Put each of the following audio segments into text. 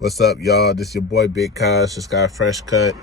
What's up, y'all? This your boy BigCozz. Just got a fresh cut.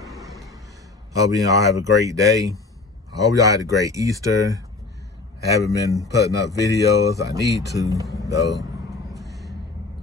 Hope y'all have a great day. I hope y'all had a great Easter. I haven't been putting up videos. I need to, though.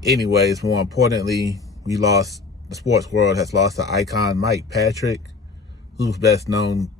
Anyways, more importantly, the sports world has lost the icon Mike Patrick, who's best known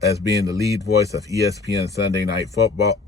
as being the lead voice of ESPN Sunday Night Football,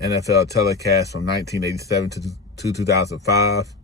NFL telecast from 1987 to 2005.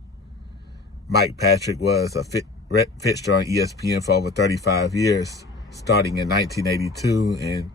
Mike Patrick was a fixture on ESPN for over 35 years, starting in 1982 and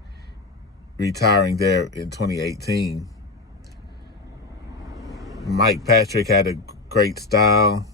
retiring there in 2018. Mike Patrick had a great style,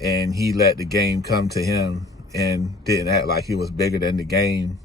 and he let the game come to him and didn't act like he was bigger than the game.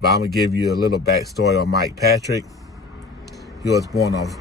But I'm going to give you a little backstory on Mike Patrick. He was born on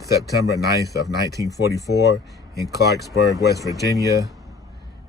September 9th of 1944 in Clarksburg, West Virginia.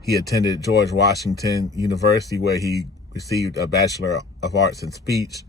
He attended George Washington University, where he received a Bachelor of Arts in Speech,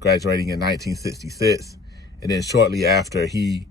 graduating in 1966. And then shortly after, he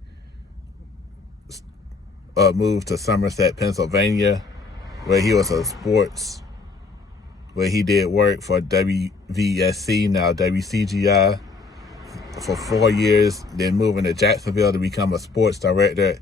moved to Somerset, Pennsylvania, where he was where he did work for WVSC, now WCGI, for 4 years, then moving to Jacksonville to become a sports director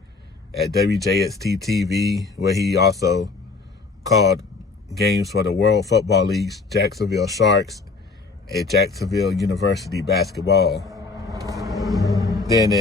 at WJST-TV, where he also called games for the World Football League's Jacksonville Sharks at Jacksonville University basketball. Then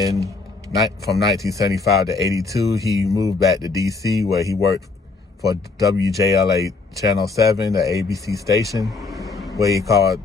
from 1975 to 82, he moved back to D.C., where he worked for WJLA Channel 7, the ABC station, where he called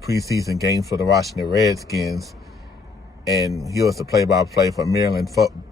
preseason games for the Washington Redskins, and he was the play-by-play for Maryland football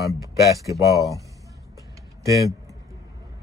and basketball. Then,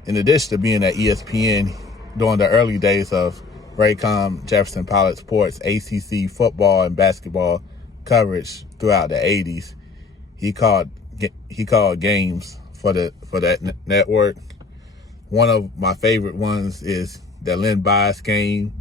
in addition to being at ESPN during the early days of Raycom Jefferson-Pilot Sports ACC football and basketball coverage throughout the 80s, he called games for that network. One of my favorite ones is the Len Bias game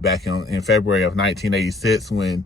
back in February of 1986, when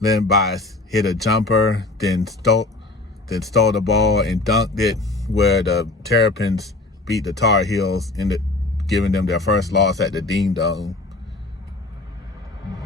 Len Bias hit a jumper, then stole the ball and dunked it, where the Terrapins beat the Tar Heels, giving them their first loss at the Dean Dome.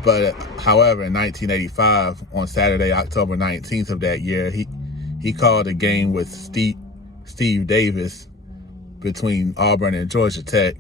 But however, in 1985, on Saturday, October 19th of that year, he called a game with Steve Davis between Auburn and Georgia Tech,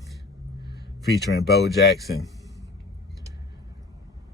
featuring Bo Jackson.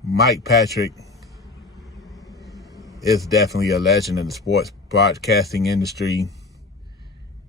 Mike Patrick is definitely a legend in the sports broadcasting industry.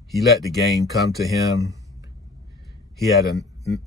He let the game come to him. He had a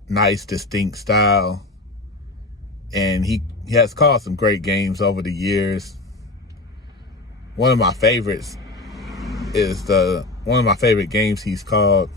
nice, distinct style, and he has called some great games over the years. One of my favorite games he's called,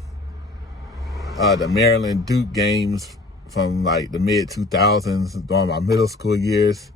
the Maryland Duke games from like the mid-2000s during my middle school years,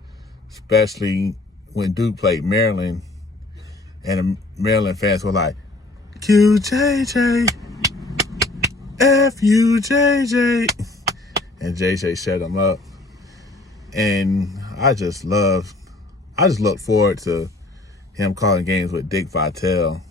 especially when Duke played Maryland, and the Maryland fans were like, QJJ, FUJJ, and JJ shut them up. And I just look forward to him calling games with Dick Vitale.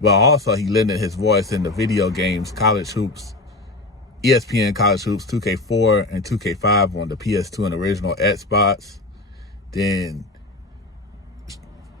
But also, he lended his voice in the video games College Hoops, ESPN College Hoops 2K4 and 2K5 on the PS2 and original Xbox. Then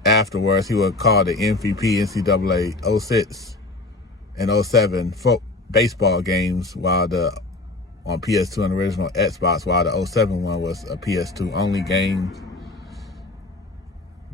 afterwards, he would call the MVP NCAA 06 and 07 baseball games on PS2 and original Xbox, while the 07 one was a PS2 only game.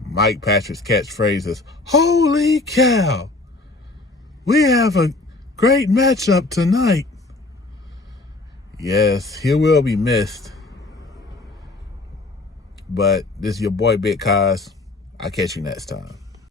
Mike Patrick's catchphrase is, "Holy cow, we have a great matchup tonight." Yes, he will be missed. But this is your boy BigCozz. I'll catch you next time.